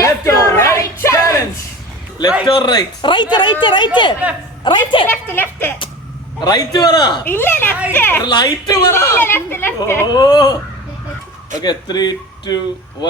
Left or right challenge. Left or right? Right. Left. Right പറ. ഇല്ല left. Right പറ. ഇല്ല left. Oh. Okay, 3, 2,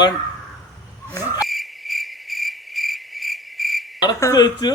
1. അടച്ചു വെച്ചു.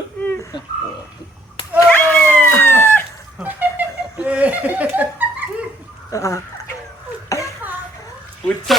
ഉച്ച.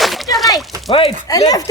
Right. Left.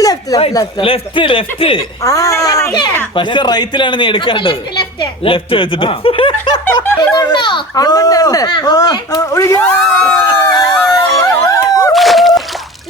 Left. പക്ഷെ റൈറ്റിലാണ് നീ എടുക്കേണ്ടത്. ലെഫ്റ്റ് വെച്ചിട്ട്.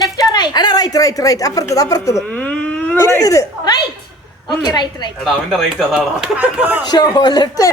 Left or right? റൈറ്റ് അപ്പുറത്തത് ഇത് Right. Okay, right. എടാ അവന്റെ റൈറ്റ് അതാടാ. ഷോ ലെഫ്റ്റ്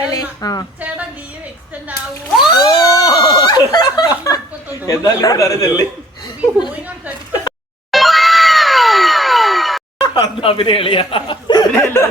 എന്തായാലും തരതല്ലേ.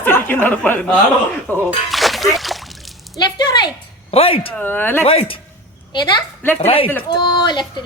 ശരിക്കും നടപ്പായിരുന്നു. Left or right? Right. ഏതാ? ലെഫ്റ്റ് ഓ ലെഫ്റ്റ്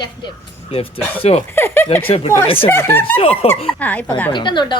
Left. So, രക്ഷപ്പെട്ടു. ഇപ്പൊ കിട്ടുന്നുണ്ടോ?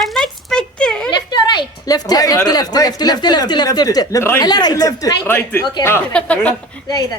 Unexpected Left or right? Left അല്ല Left. Right. Okay, ആ. right. ദേ ഇത്.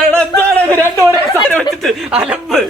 എടാ എന്താണ് ഇത് രണ്ടും ഒരേ സാധനം വെച്ചിട്ട് അലമ്പ്.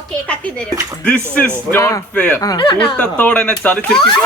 Okay, കത്തി തരും. This is not fair. കൂട്ടത്തോടെ എന്നെ ചതിച്ചിരിക്കുക.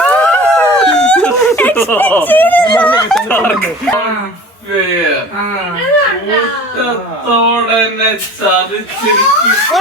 Fair. കൂട്ടത്തോടെ എന്നെ ചതിച്ചിരിക്കുക.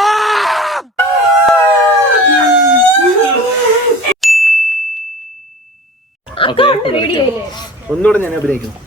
വീഡിയോ ഇല്ലേ? ഒന്നുകൂടെ ഞാൻ അഭിനയിക്കുന്നു.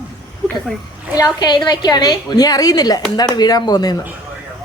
ഇല്ല, okay, ഇത് വെക്കുവാണേ. നീ അറിയുന്നില്ല എന്താണ് വീഴാൻ പോകുന്നതെന്ന്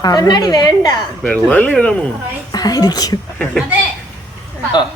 കണ്ണാടി വേണ്ട. വെള്ളമല്ലേ വീഴാമോ? ആയിരിക്കും അതെ.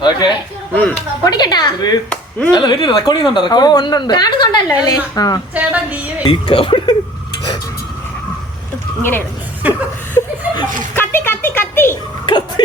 Okay. പൊടിക്കട്ടാ? അല്ല റെക്കോർഡ് ചെയ്യുന്നുണ്ടോ? ഓ ഉണ്ട് കാണുന്നുണ്ടല്ലോ അല്ലേ? ആ ഇങ്ങനെയാണ്. കത്തി.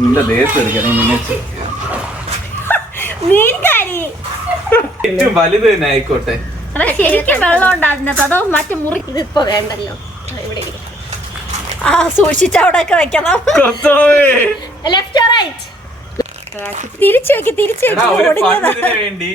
നിന്റെ ദേഹത്ത് എടുക്കണം. മീൻകാരി. ഏറ്റവും വലുത് തന്നെ ആയിക്കോട്ടെ. അതെ, ശരിക്കും വെള്ളം ഉണ്ടാകുന്നത് അതോ മറ്റു മുറി ഇതിപ്പോ വേണ്ടല്ലോ. ഇവിടെ സൂക്ഷിച്ച് അവിടെ ഒക്കെ വെക്കണം. Left or right? തിരിച്ചു വെക്ക് എടാ, ഒരു ഓടിഞ്ഞതാ. ഫണ്ടിന് വേണ്ടി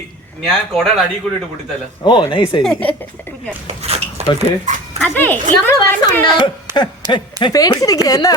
ഞാൻ കൊടയുടെ അടി കൂടിയിട്ട് പൊട്ടിത്തല്ല. ഓ നൈസ് ആയിരിക്കും. ഓക്കെ. അതെ, നമ്മൾ വരണുണ്ടോ? പേടിച്ചിരിക്കുക എന്നാ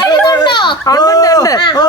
വരുന്നുണ്ടോ? ഉണ്ട് ആ.